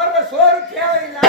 போடுற சோறு தேவையில்லை.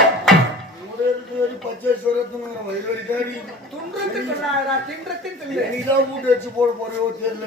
பச்சை சோரத்துன்னு வயிறு தேடி துன்றதுக்குள்ளாடா தின்றத்தின் சொல்லு. நீதான் வீட்டு வச்சு போட போறியோ தெரியல.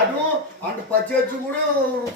அதுவும் அந்த பச்சை வச்சு கூட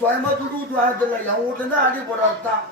சுயமா துட்டு ஊத்து வாங்கல. என் வீட்டுல இருந்தா அடி போடாதான்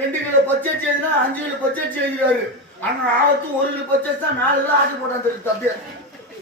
2 கிலோ பச்சை செய்யுதுன்னா 5 கிலோ பச்சை செய்கிறாரு. ஆனா ஆவத்து 1 கிலோ பச்சை தான் 4 கிலோ ஆடி போடாது தப்பு.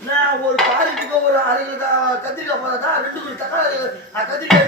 நான் ஒரு காரிக்கு ஒரு 1/2 கிலோ கத்திரிக்காய் போடாதா 2 கிலோ தக்காளி கத்திரிக்காய்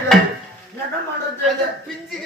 என்ன பண்றது பிஞ்சு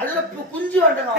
அதுல குஞ்சு வந்துங்க.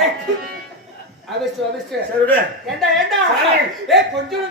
கொஞ்சம்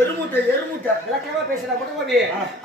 எருமுட்டை இலக்கமா பேசுறா முட்டை.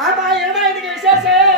ஆமா என்னடா இன்னைக்கு விசேஷம்?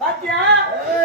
பாத்தியா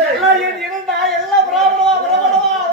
எல்லாம் இருந்தா எல்லாம் பிரபலமா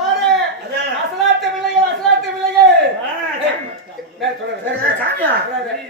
வாரு. அசலாத்து பிள்ளைகள்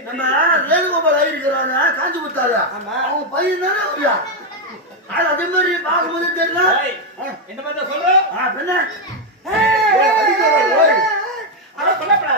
நம்ம வேணுகோபால் இருக்கிறாங்க காஞ்சி கொடுத்தாரு. அவங்க பையன் தானே வருயா. அது அதே மாதிரி பார்க்கும்போது தெரியல. என்ன மாதிரி சொல்லு.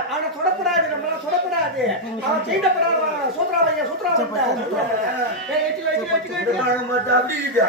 அவனை தொடப்படாது, நம்மளால தொடப்படாது. அவன் செய்தப்படாது. அப்படி இருக்கா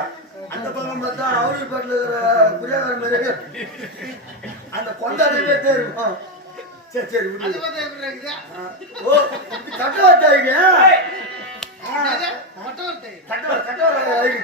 அந்த பக்கம் பார்த்தா அவரு பாட்டுல இருக்கிற புரியாத மாதிரி அந்த கொண்டாடவே தெரியும். சரி சரி ஓ கட்டவர்த்தா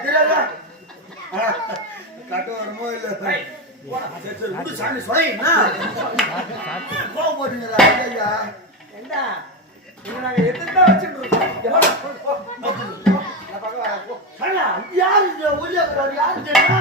தெரியாதா? கட்டவரமோ இல்ல. சரி சரி விடு சாமி சொன்னா கோவம் போட்டீங்களா? ஐயா என்ன நாங்க எதிர்த்தா வச்சுட்டு இருக்கோம். யாரு ஒளியாக்குறாரு? யாரு தெரியுமா?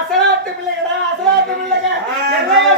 அசலாத்து பிள்ளைகடா, அசலாத்து பிள்ளைங்க.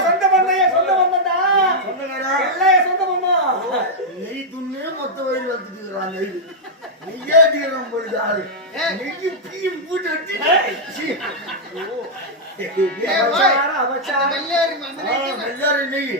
சொந்த பந்தண்டா, சொந்த பந்தம். நெய் துண்ணே மொத்த வயிறு வளர்த்துக்கிறான். நெய்யே தீரம் போயிடுது ஆளு. நெய்யு பீயும் பூட்டு வச்சு வெள்ளாறு நெய்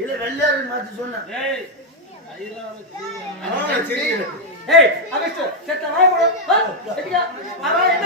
இல்ல வெள்ளாறு மாத்தி சொன்ன. என்ன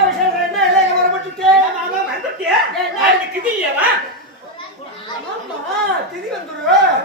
விஷயம்? என்ன இல்லை வரப்பட்டு திதி வந்துருவேன்.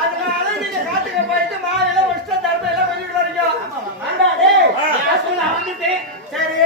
அதனால நீங்க காட்டுக்கு போயிட்டு மாலையில வச்சுட்டு தர்மம் எல்லாம் பண்ணிட்டு வரீங்க. சரி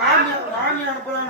மாமி அனுப்பலாம்.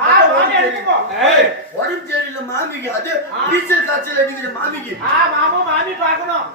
உடம்பு சரியில்லை மாமிக்கு. அது டீச்சர் காய்ச்சல் அடிக்கிற மாமிக்கு. மாமி பாக்கணும்.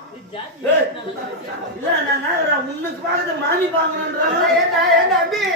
இல்ல நான் உன்னுக்கு பாக்குறது மாமி பாக்கணும்ன்றாங்க.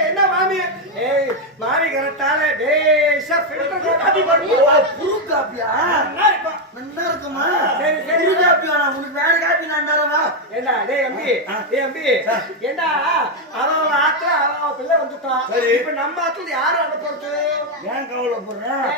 என்ன மாமி? மாமி கரெக்டான புரு காப்பியா நல்லா இருக்குமா? புரு காப்பி வேணாம் உனக்கு வேற காப்பி நான் தரவா? என்ன அம்பி என்ன அவன் ஆத்துல அவன் பிள்ளை வந்துட்டான். இப்ப நம்ம ஆத்துல யாரும் அனுப்புறது? ஏன் கவலைப்படுறேன்?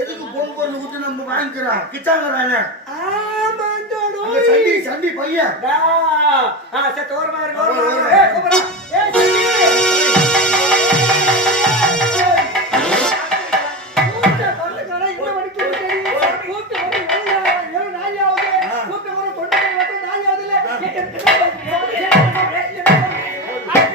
எதுக்கு பொங்கல் ஊட்டு நம்ம வாங்கிக்கிறோம் கிச்சாங்கிறாங்க. சண்டி பையன் தோரமா இருக்கு.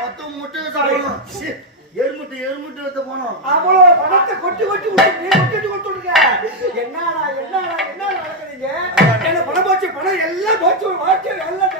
மொத்தம் முட்டை எருமுட்டு போனோம். அவ்வளவு பணத்தை கொட்டி கொடுத்துருங்க. என்னடா நடக்குதுங்க? என்ன பணம் போச்சு, பணம் எல்லாம் போச்சு. வாழ்க்கை எல்லாம்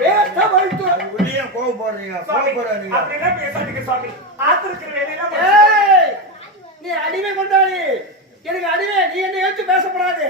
வேஸ்டா போயிட்டு உள்ளே கோவப்படுறீங்க. அப்படிலாம் பேசாதீங்க சாமி. ஆத்திருக்கிற வேலையெல்லாம் நீ அடிமை கொண்டாடி. எனக்கு அடிமை. நீ என்ன ஏற்று பேசப்படாது.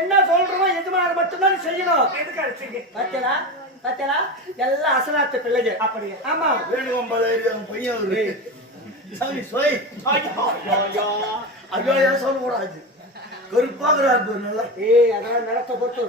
என்ன சொல்றோமோ எதுமாறு மட்டும்தான் நீ செய்யணும். பாத்தீங்களா எல்லாம் அசலாத்து பிள்ளைங்க. அப்படியே ஆமா வேணுகோபால் பையன் சாமி சொய் ஐயோ சொல்ல கூடாது. கருப்பாகிறாரு நல்லா. அதான் நடத்த பொறுத்து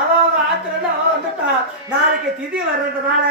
அவன் ஆத்துல அவன் வந்துட்டான். நாளைக்கு திதி வர்றதுனால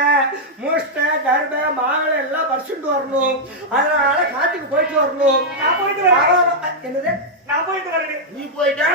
முஷ்ட கரும்பு மாவிளை எல்லாம் பறிச்சுட்டு வரணும். அதனால காட்டுக்கு போயிட்டு வரணும். நான் போயிட்டு வரேன். என்னது? நான் போயிட்டு வரேன். நீ போயிட்டா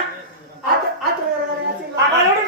அவளோட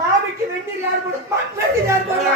மாமிக்கு வெண்ணிலா யார் போடுவா? வெந்நீர் யார் போடுவா?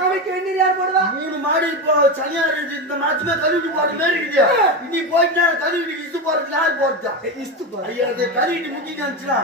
அவனுக்கு வெந்நீர் யார் போடுவா? 3 மாடி இப்போ சனியா இருக்குது. இந்த மாசமே கழுவிட்டு போற மாதிரி இருக்குது. இனி போயிட்டு கழுவிட்டு இஸ்து போறது யார் போறதா? இஸ்து போடு. ஐயா அது கழுவிட்டு முக்கிட்டு வந்துச்சுனா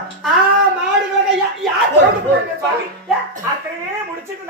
மாடுகளை யார் போடுவாங்க? அத்தையே முடிச்சிட்டு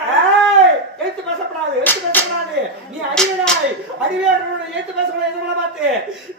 எழுத்து பேசப்படாது, எழுத்து பேசப்படாது. நீ அறிவிடாய், அறிவியோட எழுத்து பேசப்படாது. எதுவும் பார்த்து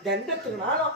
தண்டத்துக்குனாலும்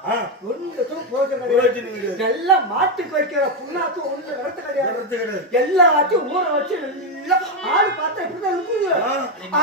ஒன்றுக்கும் போகிறது கிடையாது. நல்லா மாட்டுக்கு வைக்கிற புண்ணாக்கு ஒன்று நடத்து கிடையாது. எல்லாத்தையும் ஊற வச்சு எல்லாம் ஆடு பார்த்தா இப்படிதான் இருக்குது.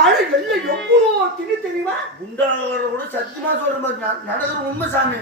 ஆடு எல்லாம் எவ்வளோ திணி தெரியுமா? குண்டாகிற கூட சத்தியமா சொல்ற மாதிரி நடக்கிற உண்மை சாமி.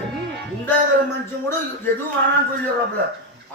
குண்டாகிற மனுஷன் கூட எதுவும் வேணாம்னு சொல்லிடுறாப்புல.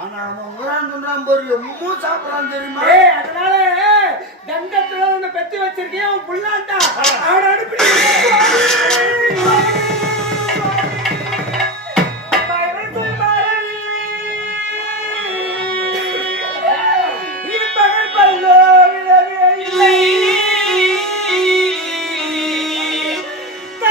ஆனா அவன் உரான் பாரு எம்மோ சாப்பிடலாம் தெரியுமா? அதனால தண்டத்துல ஒண்ணு பெத்தி வச்சிருக்கேன். அவன் புள்ளாண்டா அவனை அனுப்பி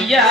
ஐயா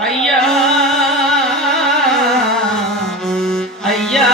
ஐயா ஐயா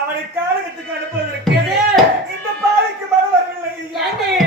அவனுக்காலத்துக்கு அனுப்புவதற்கு இந்த பாவிக்கு மனம் வரவில்லை.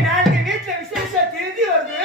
நாளைக்கு வீட்டுல விசேஷம் திருதி வருது.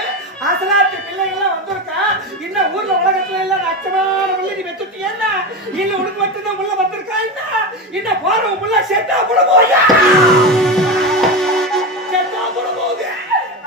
அசலாத்து பிள்ளைகள்லாம் வந்திருக்கா. இன்னும் ஊர்ல உலகத்துல எல்லாம் அச்சமான முள்ள நீ வெத்துட்டியா? இல்ல உனக்கு மட்டும்தான் முள்ள வந்திருக்கா? இன்னும் போறவங்க முள்ள செட்டா கூட போயா, செட்டா கூட போகுது.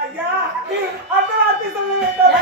ஐயா அந்த வார்த்தை சொல்ல வேண்டாம்.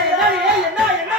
என்ன என்ன?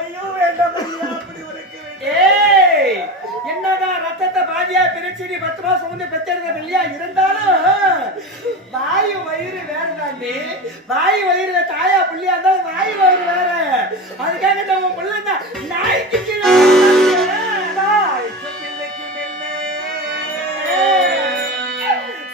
ஐயோ வேண்டாம் ஐயா, அப்படி உனக்கு என்னதான் ரத்தத்தை பாதியா பிரிச்சு நீ 10 மாசம் வந்து பெற்றெடுத்த இல்லையா? இருந்தாலும் வாயு வயிறு வேற தாண்டி. வாயு வயிறுல தாயா புள்ளியா இருந்தாலும் வாயு வயிறு வேற. அதுக்காக நம்ம புள்ள நாய்க்கு பிள்ளைக்கு மெல்ல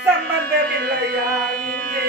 சம்பந்தம் இல்லையா இங்கே?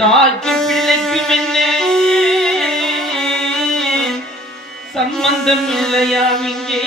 தாய்க்கு பிள்ளைக்கு மெல்ல சம்பந்தம் இல்லையா இங்கே?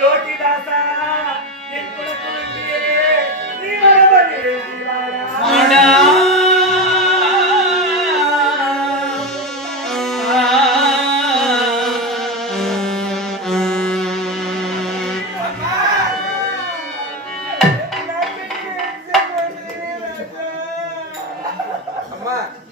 லோகிதாசா என் குலக்குழுந்தியே நீ வரவழி வாடா.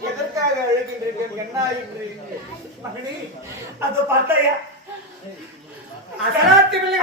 எதற்காக அழுகின்றீர்கள்? என்ன ஆயிற்று? மகனே அதோ பார்த்தாயா அசலாத்து பிள்ளை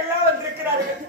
எல்லாம் வந்திருக்கிறார்கள்.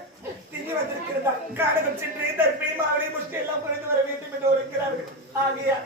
திணி வந்திருக்கிறதா காடகம் சென்று தர்பை மாவளி முஷ்டி எல்லாம் புரிந்து வர வேண்டும் என்று இருக்கிறார்கள். ஆகையா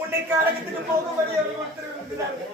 உன்னை காடகத்துக்கு போகும்படி அவர்கள் உத்தரவிடுகிறார்கள்.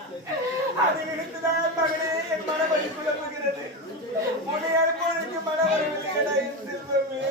அதை நினைத்துதான் மகனே என் மனவழி குழம்புகிறது. உன்னை அனுப்புவதற்கு மனவரவில்லையடா என் செல்வமே.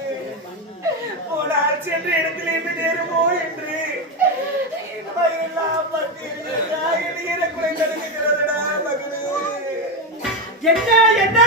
போனால் சென்ற இடத்தில் இருந்து நேருமோ என்று எல்லாம் பற்றி குறை தடுக்கிறதடா மகனே. என்ன என்ன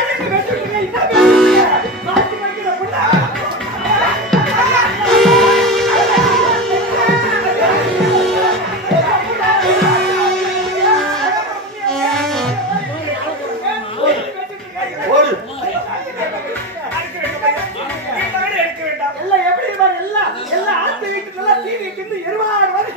எல்லாம் ஆத்து வீட்டு நல்லா தீ வீட்டு எருவாடு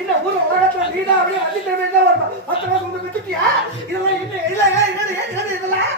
இல்ல ஊர் உலகத்துல நீடா அப்படியே அதிகமே தான் வரணும். 10 மாசம் வந்து வித்துட்டியா? இதெல்லாம் என்ன இல்ல என்ன இதெல்லாம்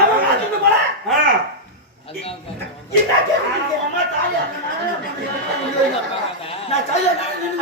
அவன் காத்துட்டு போல அம்மா தாயா நான் கையில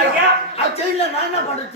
ஐயா அது செய்யல நான் என்ன பண்றேன்?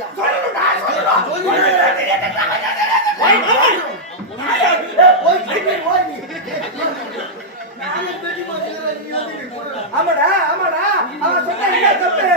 ஆமாடா ஆமாடா அவன் சொன்ன என்ன தப்பு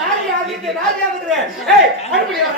நாரி ஆகுது ஏய் அனுப்பிடியா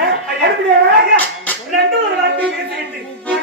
ரெண்டு ஒரு வார்த்தை பேசிட்டு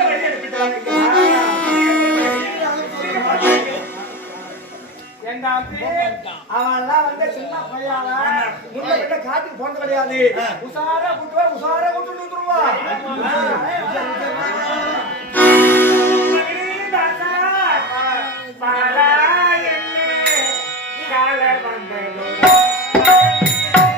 வழி அனுப்பிட்டாங்க அவன்லாம் வந்து சின்ன பையன் முன்ன கிட்ட காட்டுக்கு போனது கிடையாது உசாரா கூட்டு வந்துருவா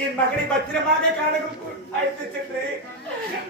என் மகனை பத்திரமாக காணகம் அழைத்து சென்று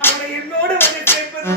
அவனை என்னோடு வந்து சேர்ப்பது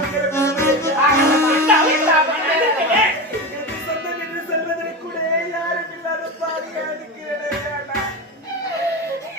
சொந்தம் என்று சொல்வதற்கு கூட யாரும் இல்லாத பாதியா இருக்கிறேன்.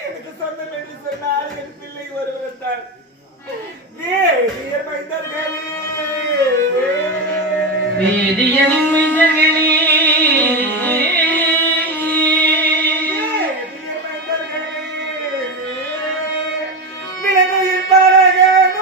எனக்கு சொந்தம் என்று சொன்னால் என் பிள்ளை ஒருவர் தான். விலங்கு இருப்பார்கள்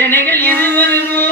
வேதனைகள் எது வருமோ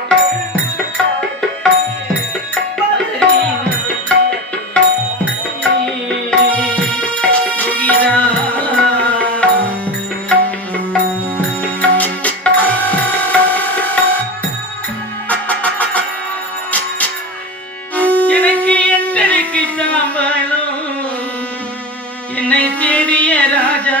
என்னை தேடிய ராஜா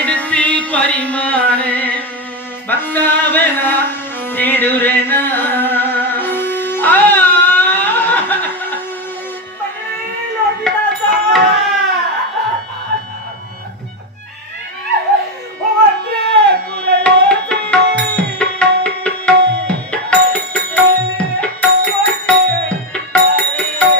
எடுத்து பரிமாற பக்தாவனா தேடுறேனா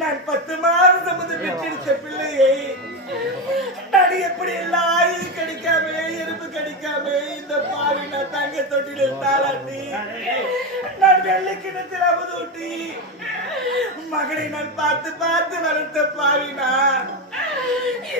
நான் 10 மாதம் சுமந்து பெற்றெடுத்த பிள்ளையை நான் எப்படி எல்லாம் இது கிடைக்காம எறும்பு கிடைக்காம இந்த பாவி நான் தங்க தொட்டில் தாளாட்டி நான் வெள்ளை கிணத்தில் அமுதூட்டி மகனை நான் பார்த்து பார்த்து வளர்த்த பாவினா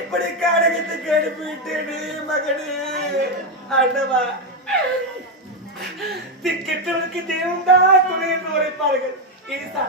இப்படி காடகத்துக்கு அனுப்பிவிட்டேனே மகனே. ஆண்டவா, திக்கெட்டவனுக்கு தெய்வம்தான் துணை என்று உரைப்பார்கள். ஈசா,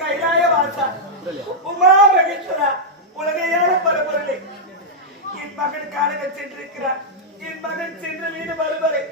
கைலாய வாசா, உமா மகேஸ்வரா, உலகையான பரபொருளை என் மகன் காடகம் சென்றிருக்கிறார். என் மகன் சென்ற வீடு வருவரை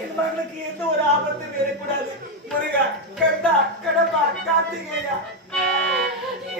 என் மகனுக்கு எந்த ஒரு ஆபத்தும் ஏற்படாது. முருகா, கண்டா, கடம்பா, கார்த்திகேயா,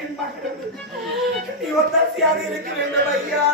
என் மகனோடு நீ ஒத்தாசையாக இருக்க வேண்டும் ஐயா.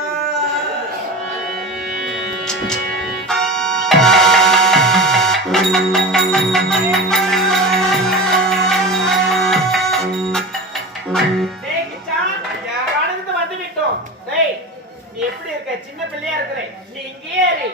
நீ எப்படி இருக்க? சின்ன பிள்ளையா இருக்கிற நீ இங்கேயே இரு.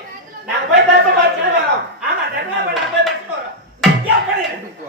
நாங்க போய் தர்ம பறிச்சுட்டு வரோம். ஆமா, தர்ம போய் பறிச்சுட்டு வரோம்.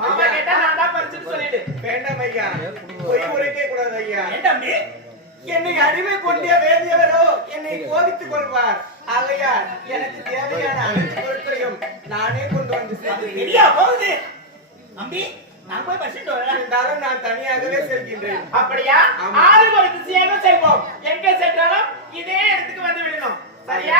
மாமா கேட்டா நான் தான் பறிச்சுட்டு சொல்லிடு. வேண்டாம் ஐயா, போய் உரைக்க கூடாது ஐயா. ஏண்டாம்பி, என்னை அடிமை கொண்டிய வேதியவரோ என்னை கோபித்துக் கொள்வார். ஆகையால் எனக்கு தேவையான அனைத்து பொருட்களையும் நானே கொண்டு வந்து சரியா போகுது அம்பி. நான் போய் பறிச்சுட்டு வரேன். இருந்தாலும் நான் தனியாகவே செல்கின்றேன். அப்படியா? ஆறு ஒரு திசையாக செய்வோம்.